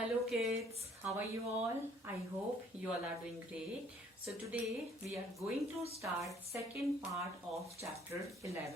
Hello kids, how are you all? I hope you all are doing great. So today we are going to start second part of chapter 11.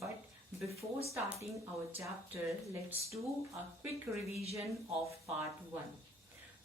But before starting our chapter, let's do a quick revision of part 1.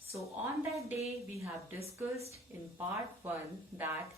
So on that day we have discussed in part 1 that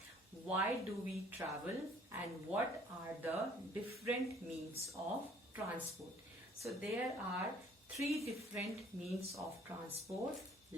why do we travel and what are the different means of transport. So there are 3 different means of transport: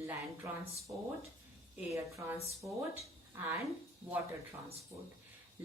land transport, air transport and water transport.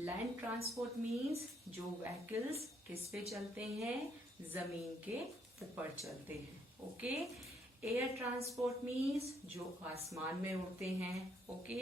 Land transport means जो vehicles किस पे चलते हैं, जमीन के ऊपर चलते हैं. ओके. एयर ट्रांसपोर्ट मीन्स जो आसमान में उड़ते हैं. Okay.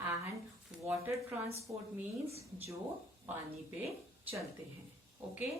And water transport means जो पानी पे चलते हैं. Okay.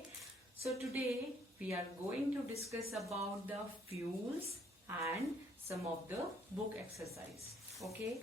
So today we are going to discuss about the fuels and some of the book exercise. Okay.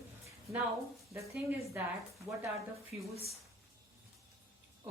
Now the thing is that what are the fuels?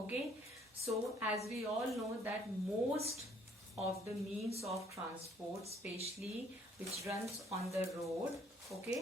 Okay. So as we all know that most of the means of transport, especially which runs on the road, okay,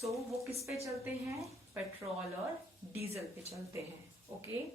so वो किस पे चलते हैं? Petrol और diesel पे चलते हैं. Okay.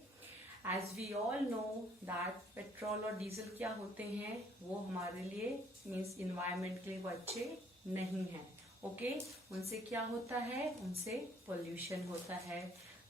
As we all know that petrol और डीजल क्या होते हैं, वो हमारे लिए मीन्स इन्वायरमेंट के लिए वो अच्छे नहीं हैं. ओके. उनसे क्या होता है? उनसे पोल्यूशन होता है.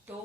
तो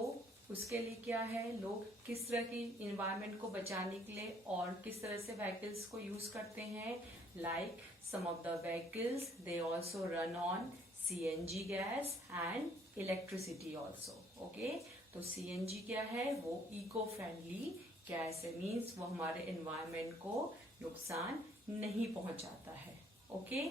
उसके लिए क्या है, लोग किस तरह की इन्वायरमेंट को बचाने के लिए और किस तरह से व्हीकल्स को यूज करते हैं. Like some of the vehicles they also run on CNG gas and electricity also. Okay. तो CNG क्या है? वो इको फ्रेंडली गैस है, मीन्स वो हमारे एनवायरमेंट को नुकसान नहीं पहुंचाता है. Okay.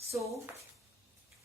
So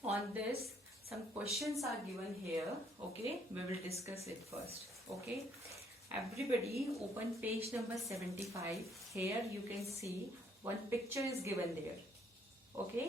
on this some questions are given here. Okay, we will discuss it first. Okay, everybody open page number 75. Here you can see one picture is given there. Okay,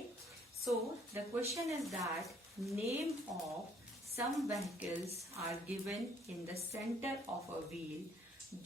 so the question is that name of some vehicles are given in the center of a wheel.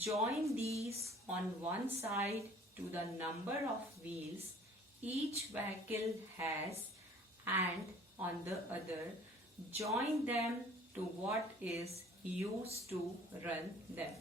Join these on one side to the number of wheels each vehicle has and on the other. Join them to what is used to run them.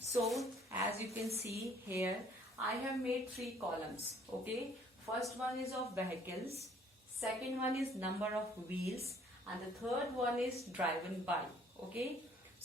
So as you can see here, I have made 3 columns. Okay, first one is of vehicles, second one is number of wheels, and the third one is driven by. Okay,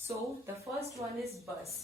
so the first one is bus.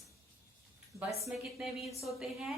बस में कितने wheels होते हैं?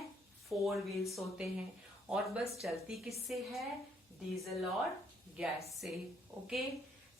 4 wheels होते हैं. और बस चलती किससे है? डीजल और गैस से. Okay.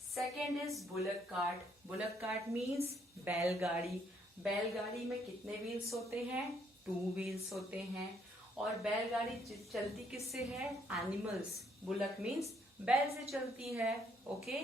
Second is bullock cart. Bullock cart means बैलगाड़ी. बैलगाड़ी में कितने व्हील्स होते हैं? 2 व्हील्स होते हैं. और बैलगाड़ी चलती किससे है? एनिमल्स. बुलक मीन्स बैल से चलती है. Okay.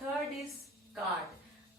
Third is cart.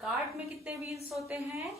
Cart में कितने व्हील्स होते हैं?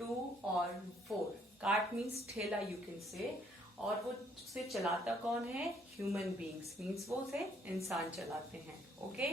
2 और 4. कार्ट मीन्स ठेला यू कैन से. और वो उसे चलाता कौन है? ह्यूमन बींग्स, मीन्स वो उसे इंसान चलाते हैं. Okay.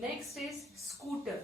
Next is scooter.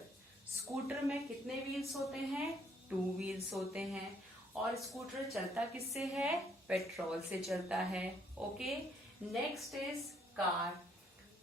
Scooter में कितने व्हील्स होते हैं? 2 व्हील्स होते हैं. और स्कूटर चलता किससे है? पेट्रोल से चलता है. Okay. Next is car.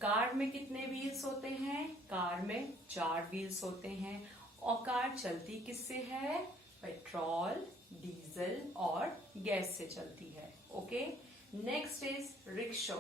Car में कितने व्हील्स होते हैं? कार में 4 व्हील्स होते हैं. और कार चलती किससे है? पेट्रोल, डीजल और गैस से चलती है. Okay. Next is rickshaw.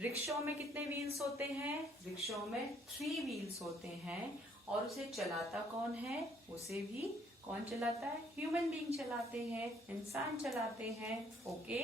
Rickshaw में कितने व्हील्स होते हैं? रिक्शा में 3 व्हील्स होते हैं. और उसे चलाता कौन है? उसे भी कौन चलाता है? ह्यूमन बीइंग चलाते हैं, इंसान चलाते हैं. Okay.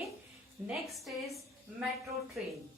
Next is metro train.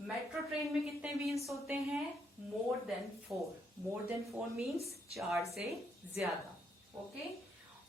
Metro train में कितने व्हील्स होते हैं? More than 4. More than 4 means 4 से ज्यादा. ओके.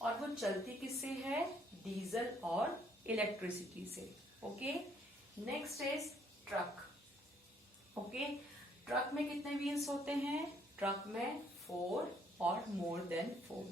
और वो चलती किससे है? डीजल और इलेक्ट्रिसिटी से. Okay. Next is truck. Okay. Truck में कितने व्हील्स होते हैं? ट्रक में 4 और मोर देन 4.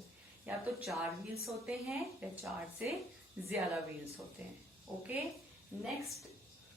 या तो 4 व्हील्स होते हैं या 4 से ज्यादा व्हील्स होते हैं. ओके. नेक्स्ट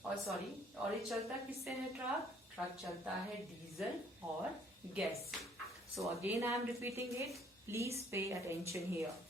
और ये चलता किससे है? ट्रक. ट्रक चलता है डीजल और गैस से. So again I am repeating it. Please pay attention here.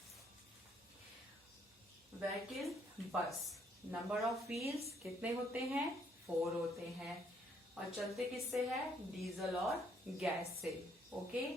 Vehicle बस. नंबर ऑफ व्हील्स कितने होते हैं? 4 होते हैं. और चलते किससे है? डीजल और गैस से। Okay,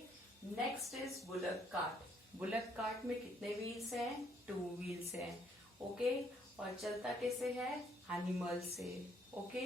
next is bullock cart. Bullock cart में कितने व्हील्स हैं? 2 व्हील्स हैं। ओके, और चलता कैसे है? एनिमल से। Okay,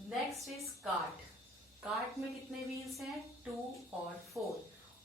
next is cart. Cart में कितने व्हील्स हैं? 2 और 4,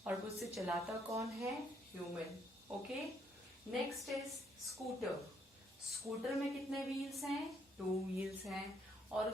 और उससे चलाता कौन है? Human. Okay, next is scooter. Scooter में कितने व्हील्स हैं? 2 व्हील्स हैं, और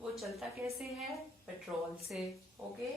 वो चलता कैसे है? पेट्रोल से। Okay,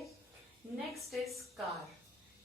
next is car.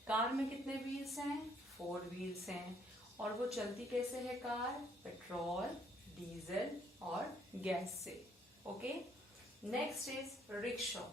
Car में कितने व्हील्स हैं? 4 व्हील्स हैं, और वो चलती कैसे है कार? पेट्रोल, डीजल और गैस से। Okay, next is rickshaw.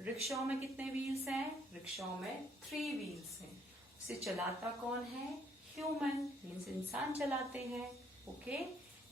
Rickshaw में कितने व्हील्स हैं? रिक्शा में 3 व्हील्स हैं। उसे चलाता कौन है? ह्यूमन, मीन्स इंसान चलाते हैं। Okay,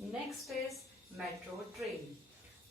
next is metro train.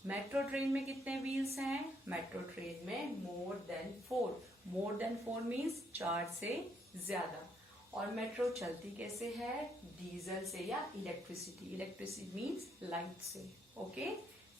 Metro train में कितने व्हील्स हैं? मेट्रो ट्रेन में more than 4। More than 4 means 4 से ज्यादा। और मेट्रो चलती कैसे है? डीजल से या इलेक्ट्रिसिटी। इलेक्ट्रिसिटी मीन्स लाइट से। Okay,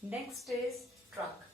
next is truck.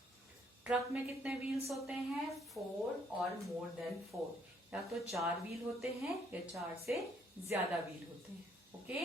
Truck में कितने व्हील्स होते हैं? 4 और मोर देन 4। या तो 4 व्हील होते हैं या 4 से ज्यादा व्हील होते हैं। ओके,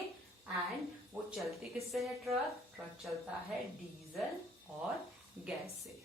एंड वो चलते किससे है? ट्रक। ट्रक चलता है डीजल और गैस से।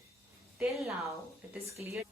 Till now it is clear.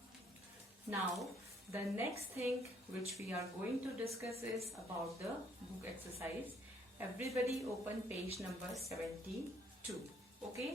Now the next thing which we are going to discuss is about the book exercise. Everybody open page number 72. Okay,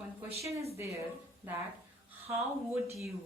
one question is there that how would you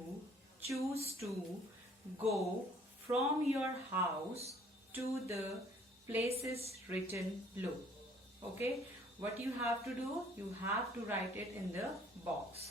choose to go from your house to the places written below? Okay, what you have to do? You have to write it in the box.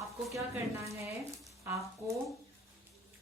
आपको क्या करना है?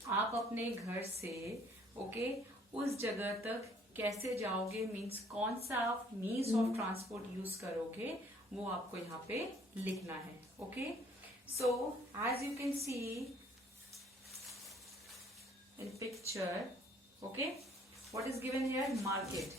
आप अपने घर से उस जगह तक कैसे जाओगे, मीन्स कौन सा मीन्स ऑफ ट्रांसपोर्ट यूज करोगे, वो आपको यहाँ पे लिखना है। Okay, so as you can see in picture, okay, what is given here? Market.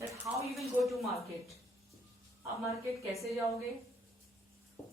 That how you will go to market. आप मार्केट कैसे जाओगे?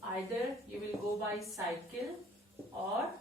Either you will go by cycle और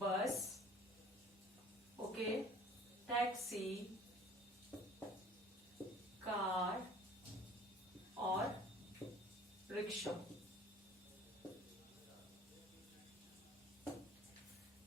बस, ओके, टैक्सी, कार और rickshaw.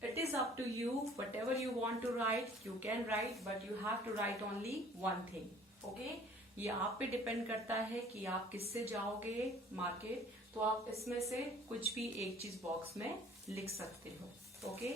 It is up to you. Whatever you want to write, you can write, but you have to write only one thing. Okay? ये आप पे depend करता है कि आप किससे जाओगे मार्केट, तो आप इसमें से कुछ भी एक चीज बॉक्स में लिख सकते हो। Okay,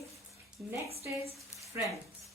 next is friends.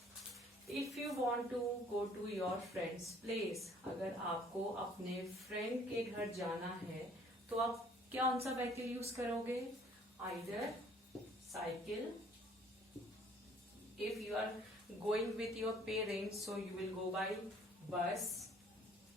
If you want to go to your friend's place, अगर आपको अपने फ्रेंड के घर जाना है तो आप कौन सा व्हीकल यूज करोगे? Either cycle, if you are going with your parents, so you will go by bus,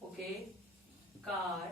okay, car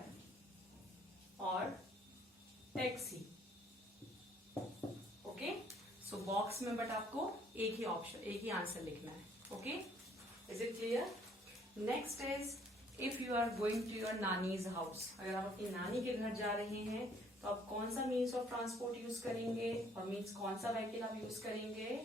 or taxi. Okay, so box में बट आपको एक ही ऑप्शन, एक ही आंसर लिखना है। Okay, is it clear? Next is if you are going to your nani's house. अगर आप अपनी नानी के घर जा रहे हैं तो आप कौन सा मीन्स ऑफ ट्रांसपोर्ट यूज करेंगे, और मीन्स कौन सा व्हीकल आप यूज करेंगे?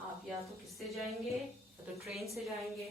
आप या तो किससे जाएंगे? या तो ट्रेन से जाएंगे।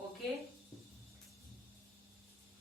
ओके,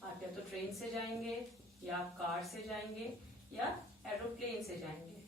आप या तो ट्रेन से जाएंगे, या आप कार से जाएंगे, या एरोप्लेन से जाएंगे।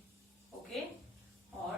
ओके, और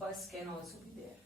bus can also be there.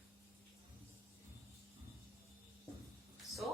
So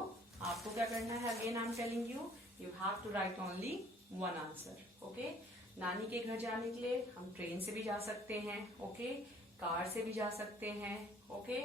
आपको क्या करना है? Again I am telling you, you have to write only one answer. Okay, नानी के घर जाने के लिए हम ट्रेन से भी जा सकते हैं, ओके, कार से भी जा सकते हैं, ओके,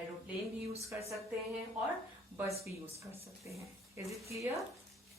एरोप्लेन भी यूज कर सकते हैं और बस भी यूज कर सकते हैं। Is it clear?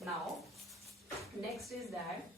Now next is that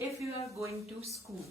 if you are going to school,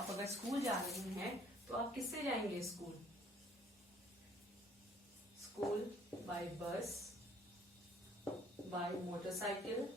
आप अगर स्कूल जा रहे हैं तो आप किससे जाएंगे स्कूल? स्कूल बाय बस, बाय मोटरसाइकिल,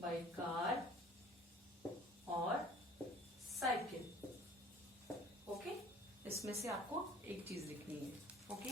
बाय कार और साइकिल। ओके, इसमें से आपको एक चीज लिखनी है. Okay,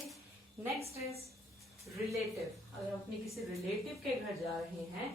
next is relative. अगर अपने किसी रिलेटिव के घर जा रहे हैं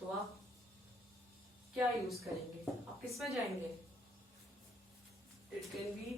तो आप क्या यूज करेंगे? आप किस में जाएंगे? It can be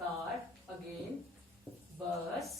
car, again बस,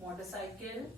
motorcycle,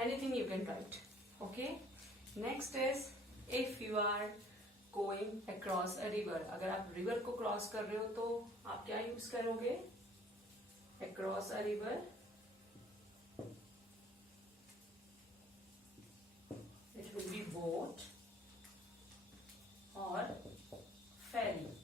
anything you can write. Okay, next is if you are going across a river. अगर आप river को क्रॉस कर रहे हो तो आप क्या यूज करोगे? across a river, it will be boat और ferry.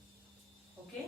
Okay,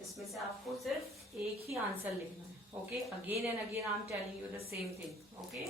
इसमें से आपको सिर्फ एक ही आंसर लिखना है. Okay, again and again I am telling you the same thing. Okay,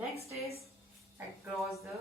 next is across the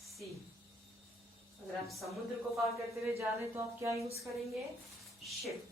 sea. अगर आप समुद्र को पार करते हुए जा रहे हैं तो आप क्या यूज करेंगे? Ship.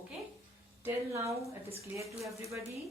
Okay, till now it is clear to everybody.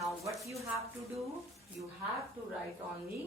Now what you have to do, you have to write only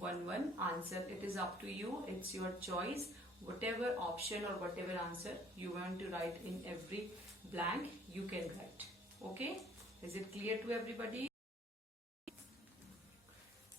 one answer. It is up to you, it's your choice. Whatever option or whatever answer you want to write in every blank, you can write. Okay, is it clear to everybody?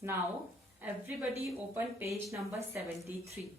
Now everybody open page number 73.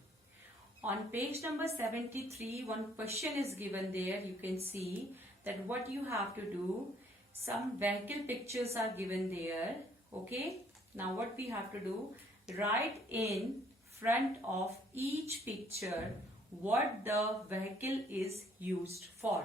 On page number 73, one question is given there. You can see that what you have to do, some vehicle pictures are given there. Okay, now what we have to do, write in front of each picture what the vehicle is used for.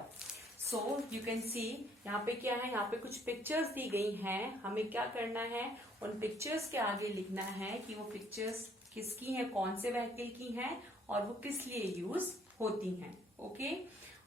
So you can see यहाँ पे क्या है, यहाँ पे कुछ pictures दी गई हैं. हमें क्या करना है, उन पिक्चर्स के आगे लिखना है कि वो पिक्चर्स किसकी हैं, कौन से व्हीकल की हैं और वो किस लिए यूज होती हैं. ओके,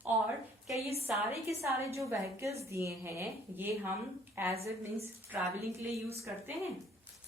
और क्या ये सारे के सारे जो व्हीकल्स दिए हैं ये हम एज इट मीन्स ट्रैवलिंग के लिए यूज करते हैं?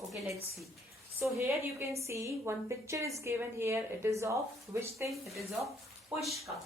Okay, let's see. So here you can see one picture is given here. It is of which thing? It is of push cart.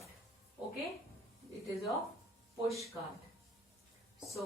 Okay, it is of push cart. So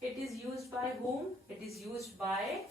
it is used by whom? It is used by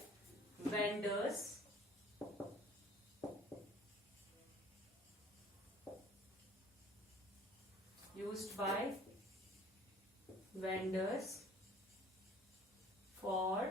vendors. Used by vendors for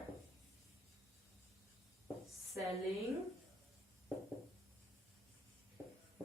selling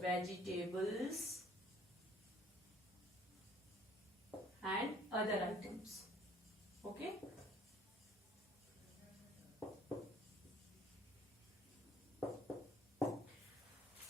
vegetables and other items. Okay,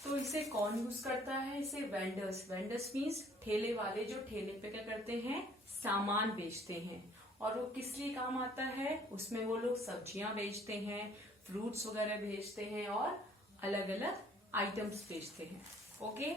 तो इसे कौन use करता है? इसे vendors. Vendors means ठेले वाले, जो ठेले पे क्या करते हैं, सामान बेचते हैं. और वो किस लिए काम आता है? उसमें वो लोग सब्जियां बेचते हैं, फ्रूट्स वगैरह बेचते हैं और अलग अलग आइटम्स बेचते हैं. Okay,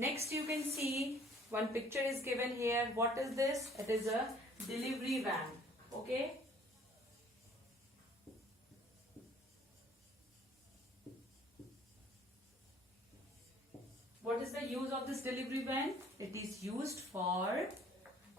next you can see one picture is given here. What is this? It is a delivery van. Okay, what is the use of this delivery van? It is used for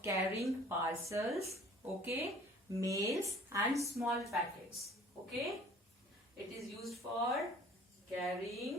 carrying parcels, okay, mails and small packets. Okay, it is used for carrying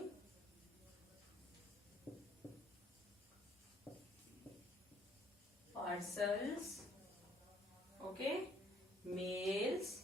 parcels, okay, mails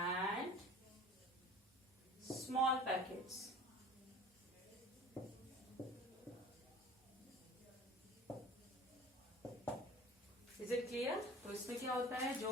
and small packets. Is it clear? तो इसमें क्या होता है, जो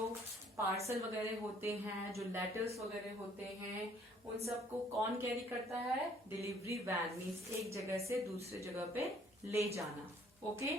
parcel वगैरह होते हैं, जो लेटर्स वगैरह होते हैं, उन सबको कौन कैरी करता है? Delivery van. मीन्स एक जगह से दूसरे जगह पे ले जाना. Okay,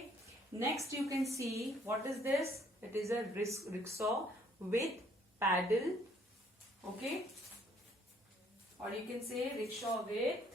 next you can see what is this? It is a rickshaw with pedal. Okay, और you can say rickshaw with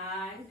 hand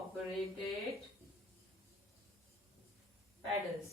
operated pedals.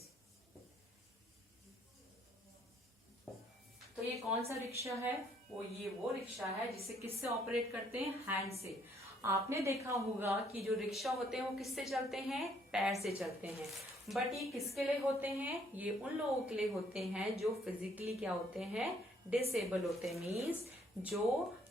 कौन सा रिक्शा है? वो रिक्शा है जिसे किससे ऑपरेट करते हैं? हैंड से। आपने देखा होगा कि जो रिक्शा होते हैं वो किससे चलते हैं? पैर से चलते हैं। बट ये किसके लिए होते हैं? ये उन लोगों के लिए होते हैं जो फिजिकली क्या होते हैं? डिसेबल होते हैं। मीन्स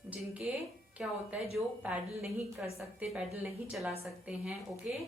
जिनके क्या होता है, जो पैडल नहीं कर सकते, पैडल नहीं चला सकते हैं। Okay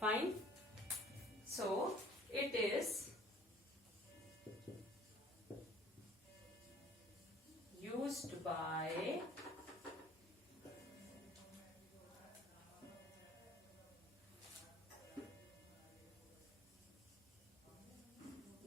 fine. So it is used by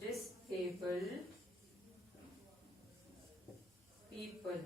disabled people,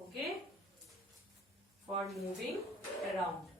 okay, for moving around.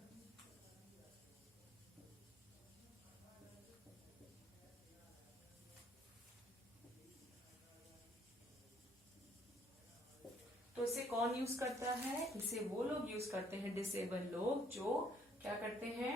तो इसे कौन यूज करता है? इसे वो लोग यूज करते हैं, डिसेबल लोग, जो क्या करते हैं,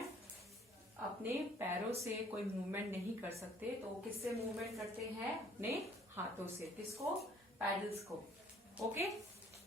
अपने पैरों से कोई मूवमेंट नहीं कर सकते, तो वो किससे मूवमेंट करते हैं? अपने हाथों से। किसको? पैडल्स को। Okay,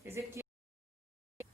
is it clear?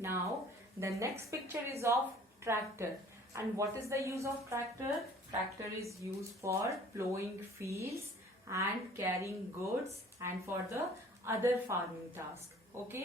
Now the next picture is of tractor. And what is the use of tractor? Tractor is use for ploughing fields and carrying goods and for the other farming task. Okay,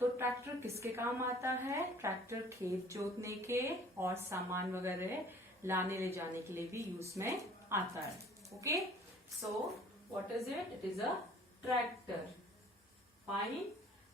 तो tractor किसके काम आता है? Tractor खेत जोतने के और सामान वगैरह लाने ले जाने के लिए भी यूज में आता है। Okay, so what is it? It is a tractor. Fine.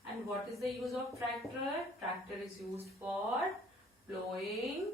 And what is the use of tractor? Tractor is used for ploughing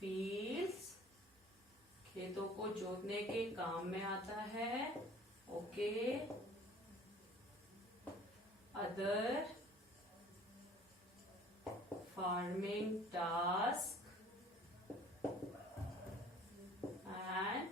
fields, खेतों को जोतने के काम में आता है। Okay, other farming task and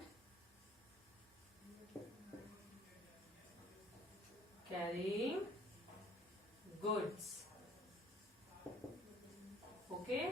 carrying goods. Okay,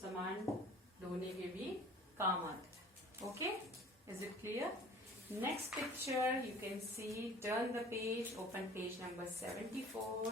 सामान ढोने के भी काम आता है। Okay, is it clear? Next picture, you can see, turn the page, open page number 74.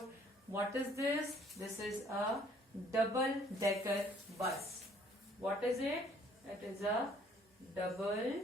What is this? This is a double-decker bus. What is it? It is a double-decker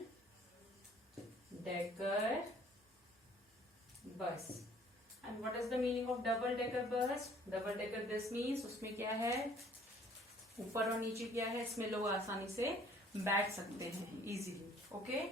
bus. And what is the meaning of double-decker bus? Double-decker this means, उसमें क्या है? ऊपर और नीचे क्या है? इसमें लोग आसानी से बैठ सकते हैं easily. Okay?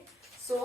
So,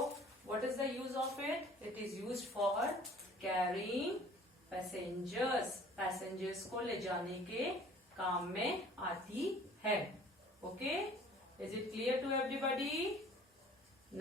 what is the use of it? It is used for carrying passengers. Passengers को ले जाने के काम में आती है. Okay? Is it clear to everybody?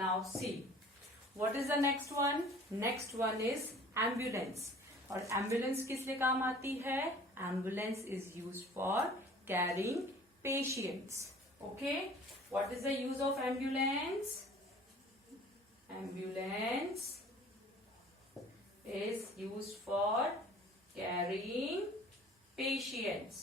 Now see. What is the next one? Next one is ambulance. और ambulance किस लिए काम आती है? Ambulance is used for carrying patients. Okay? What is the use of ambulance? Ambulance is used for carrying patients.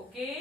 Okay,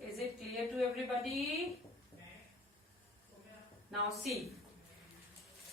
is it clear to everybody? Now see,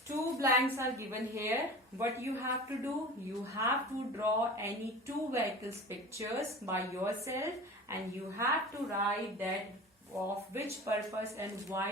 two blanks are given here. What you have to do? You have to draw any two vehicles pictures by yourself, and you have to write that of which purpose and why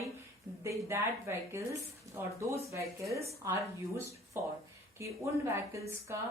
that vehicles or those vehicles are used for, कि उन vehicles का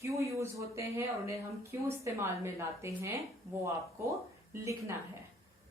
क्यों use होते हैं और उन्हें हम क्यों इस्तेमाल में लाते हैं, वो आपको लिखना है.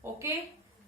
Okay,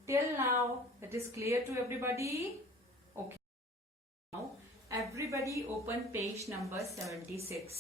till now it is clear to everybody. Okay, now everybody open page number 76.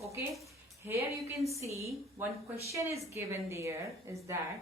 Okay, here you can see one question is given there, is that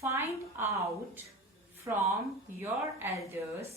find out from your elders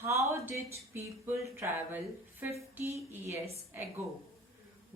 how did people travel 50 years ago.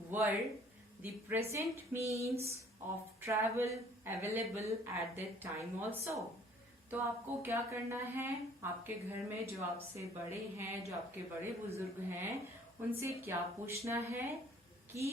Were the present means of travel available at that time also. तो आपको क्या करना है, आपके घर में जो आपसे बड़े हैं, जो आपके बड़े बुजुर्ग हैं, उनसे क्या पूछना है कि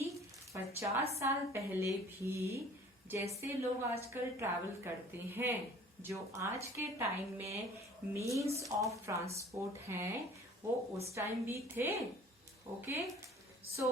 50 साल पहले भी जैसे लोग आजकल ट्रैवल करते हैं, जो आज के टाइम में मीन्स ऑफ ट्रांसपोर्ट हैं, वो उस टाइम भी थे. Okay, so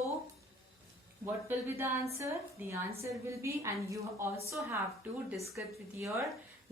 what will be the answer? The answer will be, and you also have to discuss with your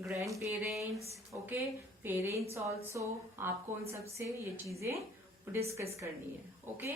grandparents. Okay, parents also. आपको उन सबसे ये चीजें डिस्कस करनी है. Okay,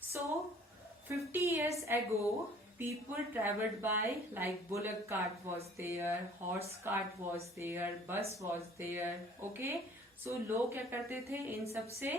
so 50 years ago people traveled by, like bullock cart was there, horse cart was there, bus was there. Okay, so लोग क्या करते थे, इन सब से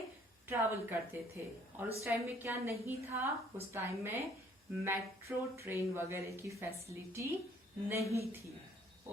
ट्रैवल करते थे. और उस टाइम में क्या नहीं था, उस टाइम में मेट्रो ट्रेन वगैरह की फैसिलिटी नहीं थी.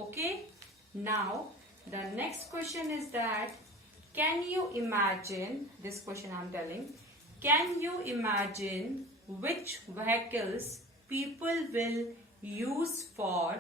Okay, now the next question is that can you imagine, this question I am telling, can you imagine which vehicles people will use for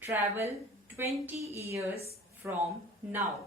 travel 20 years from now?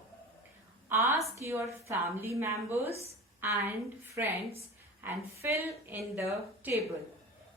Ask your family members and friends and fill in the table.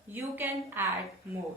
You can add more.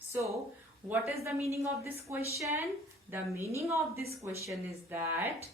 So, what is the meaning of this question? The meaning of this question is that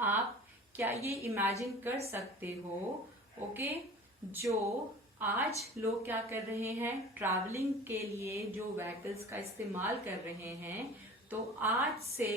आप क्या ये imagine कर सकते हो, okay, जो आज लोग क्या कर रहे हैं, ट्रैवलिंग के लिए जो व्हीकल्स का इस्तेमाल कर रहे हैं, तो आज से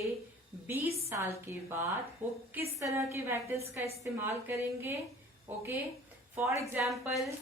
20 साल के बाद वो किस तरह के व्हीकल्स का इस्तेमाल करेंगे. Okay, for example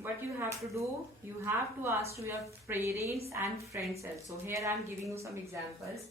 what you have to do, you have to ask to your parents and friends also. Here I am giving you some examples.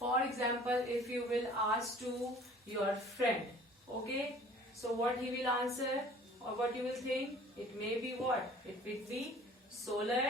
For example, if you will ask to your friend, okay, so what he will answer or what you will think, it may be what, it will be solar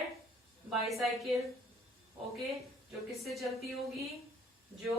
bicycle. Okay, जो किससे चलती होगी, जो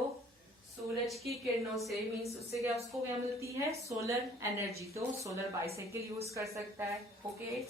सूरज की किरणों से, means उससे क्या, उसको क्या मिलती है, सोलर एनर्जी. तो सोलर बाइसाइकिल यूज कर सकता है. Okay,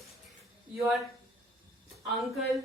your uncle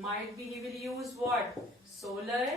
might be, he will use what, solar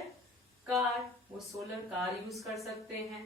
car, वो सोलर कार यूज कर सकते हैं.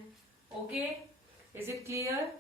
Okay, is it clear?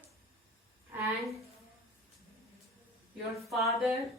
And your father,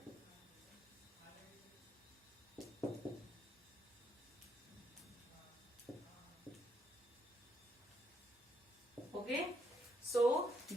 okay, so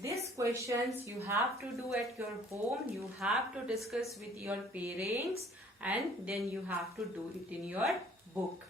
these questions you have to do at your home, you have to discuss with your parents, and then you have to do it in your book.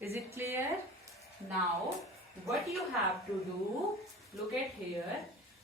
Is it clear? Now what you have to do, look at here.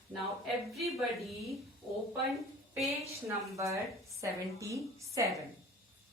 Now everybody open page number 77.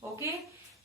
Okay,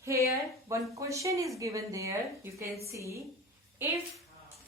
here one question is given there. You can see, if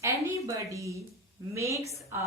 anybody makes a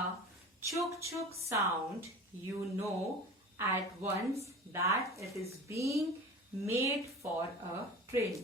chuk chuk sound, you know at once that it is being made for a train.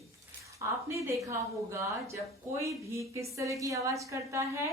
आपने देखा होगा जब कोई भी किस तरह की आवाज करता है,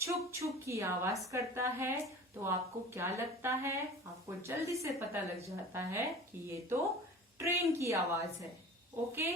छुक छुक की आवाज करता है, तो आपको क्या लगता है, आपको जल्दी से पता लग जाता है कि ये तो ट्रेन की आवाज है. Okay,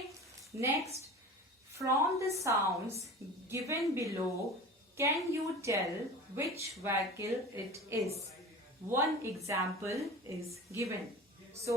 next, from the sounds given below, can you tell which vehicle it is? One example is given. So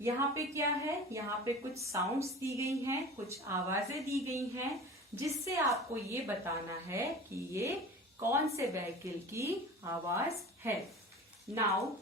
यहाँ पे क्या है, यहाँ पे कुछ साउंड्स दी गई हैं, कुछ आवाजें दी गई हैं, जिससे आपको ये बताना है कि ये कौन से व्हीकल की आवाज है. Now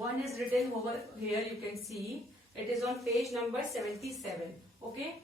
one is written over here, you can see it is on page number 77. Okay,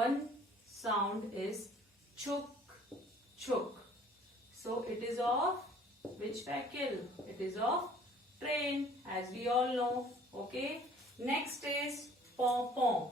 one sound is chuk chuk. So it is of which vehicle? It is of train, as we all know. Okay. Next is pom pom.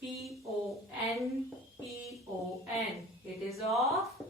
P-O-N, P-O-N. It is of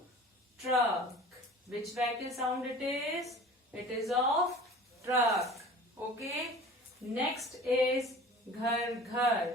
truck. Which vehicle sound it is? It is of truck. Okay. Next is ghar ghar.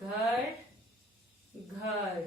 Ghar ghar.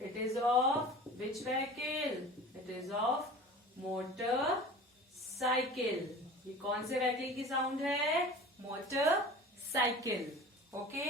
It is of which vehicle? It is of motor cycle. ये कौन से vehicle की sound है? Motor cycle. Okay,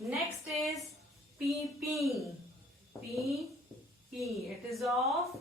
next is P P. P P. It is of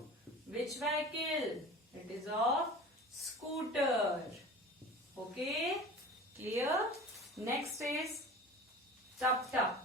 which vehicle? It is of scooter. Okay, clear? Next is tub tub.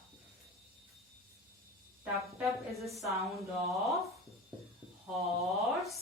Tup tup is a sound of horse.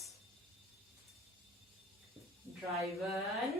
Driven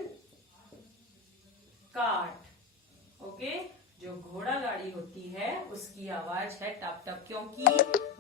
cart. Okay, जो घोड़ा गाड़ी होती है उसकी आवाज है टप टप, क्योंकि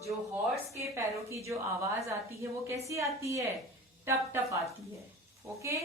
जो हॉर्स के पैरों की जो आवाज आती है वो कैसी आती है, टप टप आती है। Okay,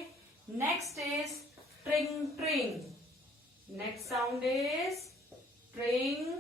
next is tring tring. Next sound is tring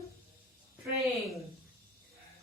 tring.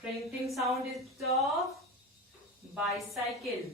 Tring tring sound is of bicycle.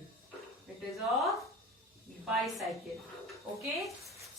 It is of bicycle. Okay,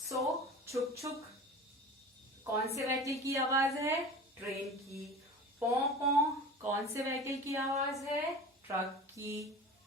so छुक छुक कौन से व्हीकल की आवाज है, ट्रेन की। पौ पौ कौन से व्हीकल की आवाज है, ट्रक की।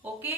ओके,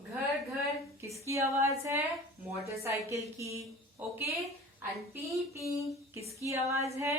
घर घर किसकी आवाज है, मोटरसाइकिल की। ओके, एंड पी पी किसकी आवाज है,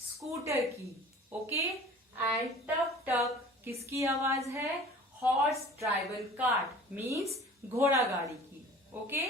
स्कूटर की। ओके, एंड टप टप किसकी आवाज है, हॉर्स ड्राइवन कार्ट मीन्स घोड़ा गाड़ी की। Okay,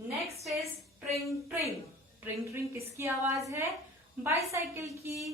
next is tring tring. Tring tring किसकी आवाज है, बाइसाइकिल की।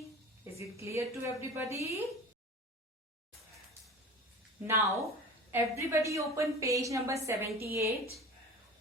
Is it clear to everybody? Now everybody open page number 78.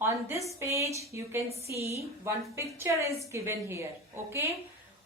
On this page you can see one picture is given here. Okay,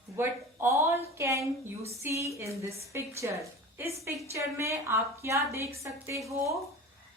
what all can you see in this picture? इस picture में आप क्या देख सकते हो,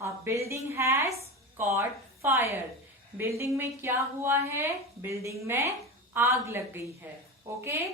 a building has caught fire. Building में क्या हुआ है, बिल्डिंग में आग लग गई है। Okay,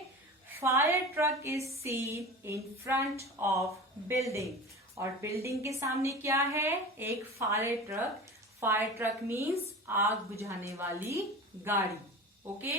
fire truck is seen in front of building. और बिल्डिंग के सामने क्या है, एक fire truck. Fire truck means आग बुझाने वाली गाड़ी। Okay,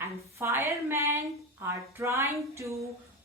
and fireman are trying to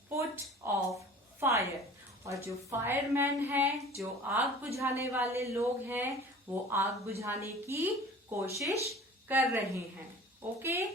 put off fire. और जो फायरमैन है, जो आग बुझाने वाले लोग हैं, वो आग बुझाने की कोशिश कर रहे हैं। Okay,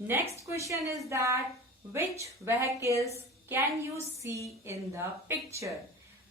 next question is that which vehicles can you see in the picture.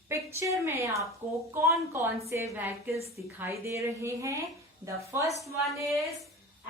Picture में आपको कौन कौन से व्हीकल्स दिखाई दे रहे हैं। The first one is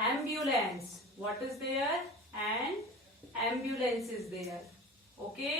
ambulance. What is there, and ambulance is there. Okay,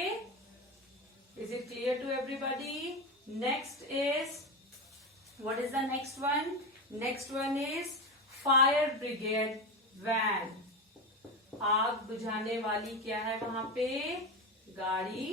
is it clear to everybody? Next is, what is the next one? Next one is fire brigade van. आग बुझाने वाली क्या है, वहां पे गाड़ी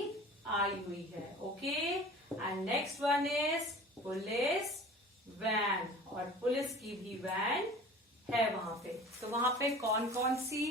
आई हुई है। Okay, and next one is police van. और पुलिस की भी वैन है वहां पे। तो वहां पे कौन कौन सी,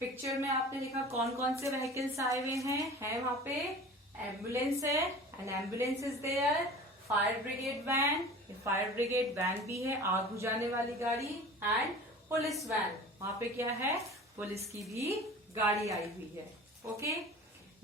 पिक्चर में आपने देखा कौन कौन से व्हीकल्स आए हुए हैं, है वहां पे एम्बुलेंस है, and ambulance is there. Fire brigade van, fire brigade van भी है, आग बुझाने वाली गाड़ी। एंड पुलिस वैन, वहां पे क्या है, पुलिस की भी गाड़ी आई हुई है। Okay,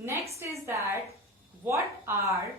next is that what are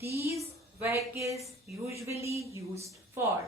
these vehicles usually used for.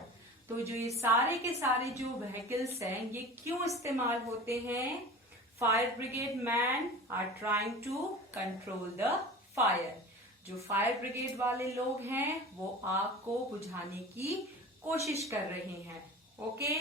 तो जो ये सारे के सारे जो व्हीकल्स हैं, ये क्यों इस्तेमाल होते हैं। Fire brigade man are trying to control the fire. जो फायर ब्रिगेड वाले लोग हैं वो आग को बुझाने की कोशिश कर रहे हैं। Okay,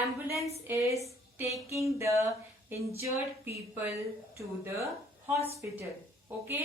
ambulance is taking the injured people to the hospital. Okay,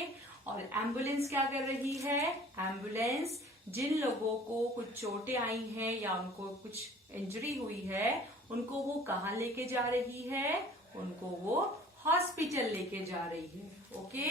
और एम्बुलेंस क्या कर रही है, एम्बुलेंस जिन लोगों को कुछ चोटें आई हैं या उनको कुछ इंजरी हुई है, उनको वो कहाँ लेके जा रही है, उनको वो हॉस्पिटल लेके जा रही है। Okay,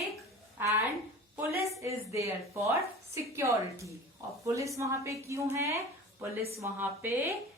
and police is there for security. और पुलिस वहां पे क्यों है, पुलिस वहां पे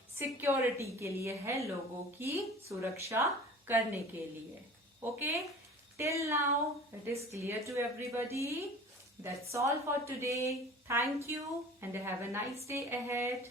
सिक्योरिटी के लिए है, लोगों की सुरक्षा करने के लिए। Okay, till now it is clear to everybody. That's all for today. Thank you and have a nice day ahead.